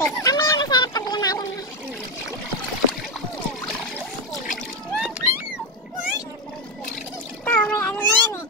putik. Mamaya masarap pag lumalim mo. Ito, may ano na yan eh.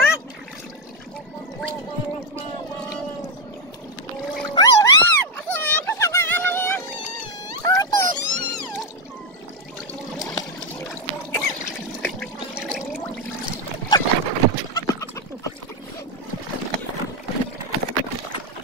What? Uy, wag! Kasi nga ito sa daanan mo. Putik!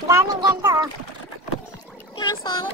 Daming ganito oh. Nasel.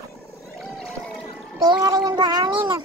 Tingnan rin yung buhangin oh.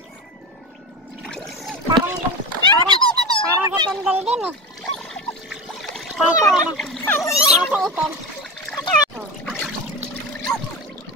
Parang sa tendal din eh. Kaso ano? Kaso itim.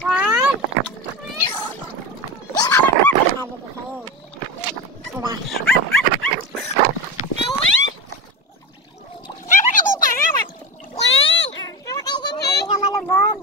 Wag! Sabi ko sa'yo eh. Diba? Malubog.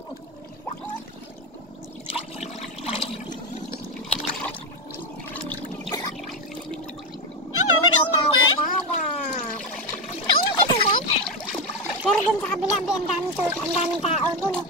Pero dun sa kabila, ang daming tao dun eh.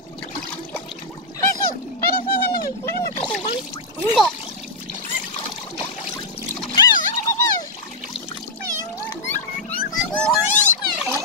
Bakit? Parang saan naman nakamapatigan? Hindi.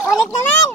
Ulit naman.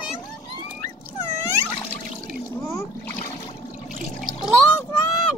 Bilis, wag!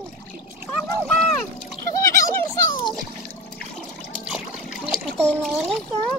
Sabon ka! Kasi nakainom siya eh. Ang puti na ilis oh.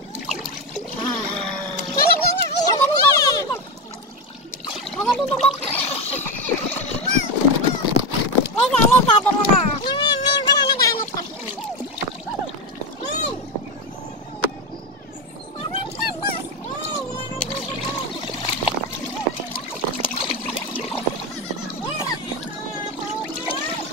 Nalagyan niya ilong niya. Lagyan dito ba? Alis, sabi mo na. Ngayon ka lang nagamit ka.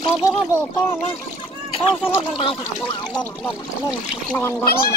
Pwede na dito, no? Pero sunod lang tayo sa kabila. Doon. Mas maganda rin.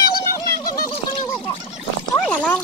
Oo naman.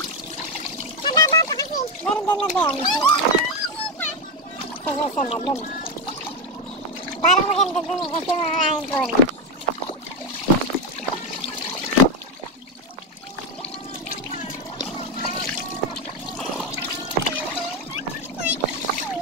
Mababa pa kasi. Pero doon na ba yan? Sa susunod, doon. Parang maganda doon kasi maraming puno.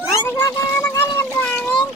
Tapos wag na mag-ano ng buhangin.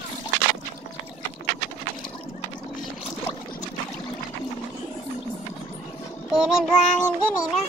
Piling buhangin din eh, no?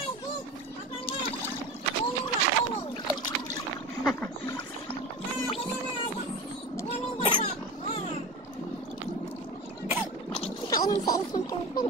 Kainom sa ilis ng tubig.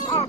Oh.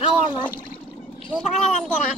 Ayaw mo? Dito ka na lang tira.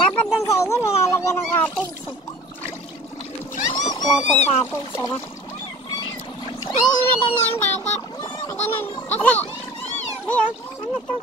Dapat dun sa inyo nilalagyan ng cottage. Floating cottage, ano? Ay, madami ang dagat. Ganun. Kasi, di oh, ano to?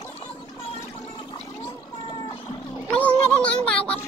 Maging madami ang dagat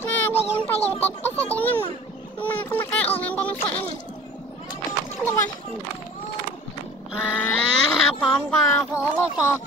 na naging polluted. Kasi tingnan mo, yung mga kumakain, nandun na sa ano. Diba? Tanda si Elis eh.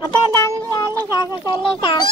Ito, dami si Elis oh, susulis oh.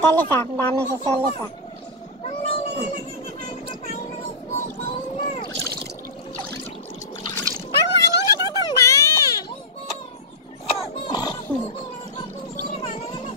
Susulis ah, daming susulis ah.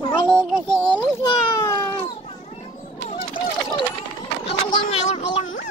Maligo si Elisa. Alagyan nga yung ilong mo.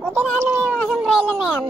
Buti na ano yung mga sombrero na yan.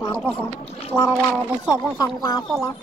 Marcos oh. Laro-laro din siya dun sa castle oh.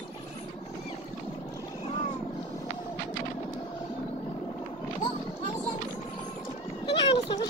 Ano siya ba?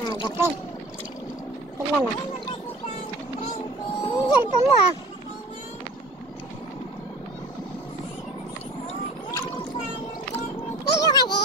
Nagap eh. Tignan mo. Yung cellphone mo ah. Sino kasi?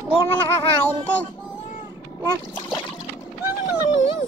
Hindi naman nakakain to eh. No? Ano naman laman yun?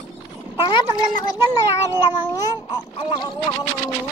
Tanga, pag lumakot doon, malaki lamang yan. Ay, laki na ano yun.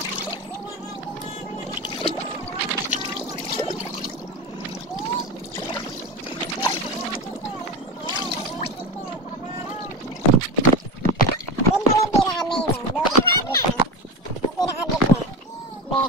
Doon pala yung pinakami, no? Doon, gitna. Yung pinakagitna. Be.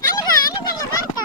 Ano ba? Ano ba lugar to?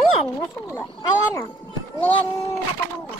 Ayan, masugbo. Ay, ano? Lian Matabangga.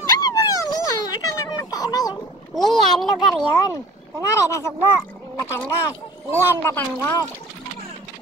Ano ba yun, Lian? Akala ko magkaiba yun. Lian, lugar yun. Kunwari, nasugbo. Batangas. Lian, Batangas.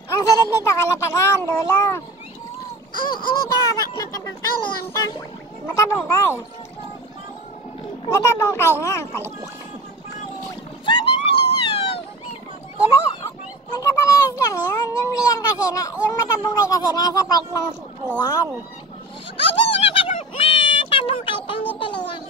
Ang sunod nito, Kalatagan, dulo. Ito, Matabangkay, Lian to. Matabangkay. Matabangkay nga, ang paliklik. Sabi mo Lian! Diba, magkaparehas lang yun. Yung Lian kasi, yung Matabangkay kasi, nasa part ng Lian. Eh, di yung Matabangkay to, hindi to Lian.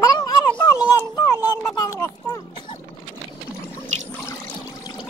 Barang ano to, Lian Batangas to.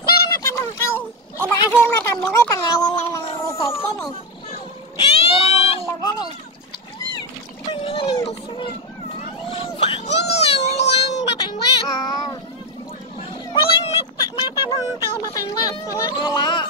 Pero Matabangkay. Eh, baka kasi yung Matabangkay, pangalan lang ng resort yan eh. Hindi naman ang lugar eh. Pangalan ng resort. Yun Lian Batangas. Oo. Walang Matabangkay Batangas. Wala.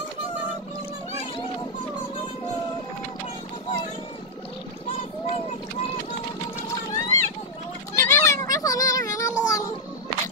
Akala ko kasi merong ano Lian.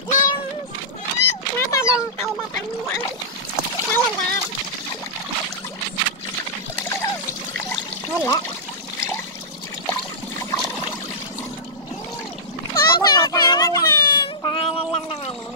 Merong Matabangkay Batangas. Na lugar. Wala. Pangalan lang ng ano.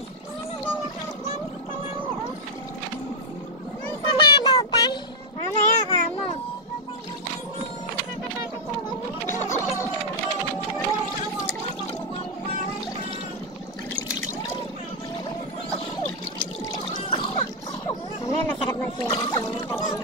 Mababaw pa. Mamaya ka mo. Mamaya masarap magsiyangan pag ano.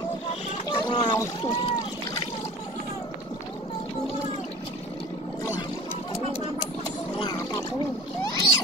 Pag maayos.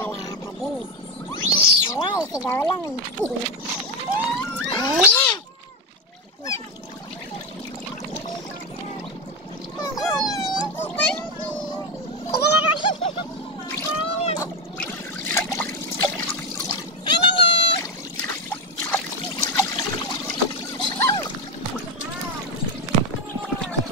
Wala pa din. Wala, isigaw lang eh. Ayun na!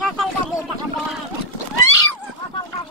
Sasalbabida ka ba? Sasalbabida ka ba?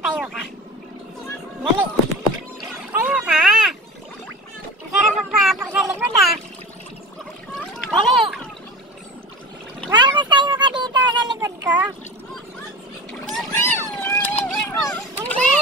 Tayo ka. Dali. Tayo ka. Masarap magpapak sa likod ah. Dali. Marcos, tayo ka dito sa likod ko. Hindi.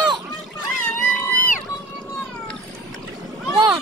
Sige.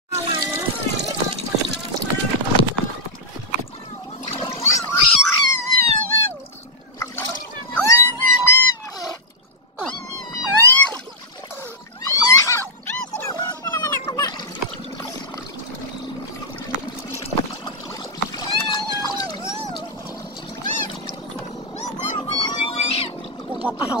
Tiga tayo.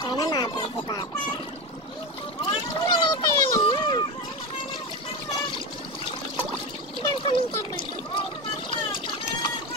Sana mapag si Papa.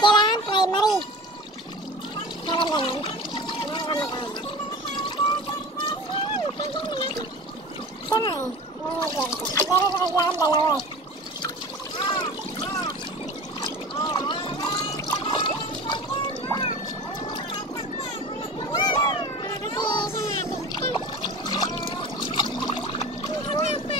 Kailangan primary. Meron ganun. Meron kami. maglakad dalawa eh.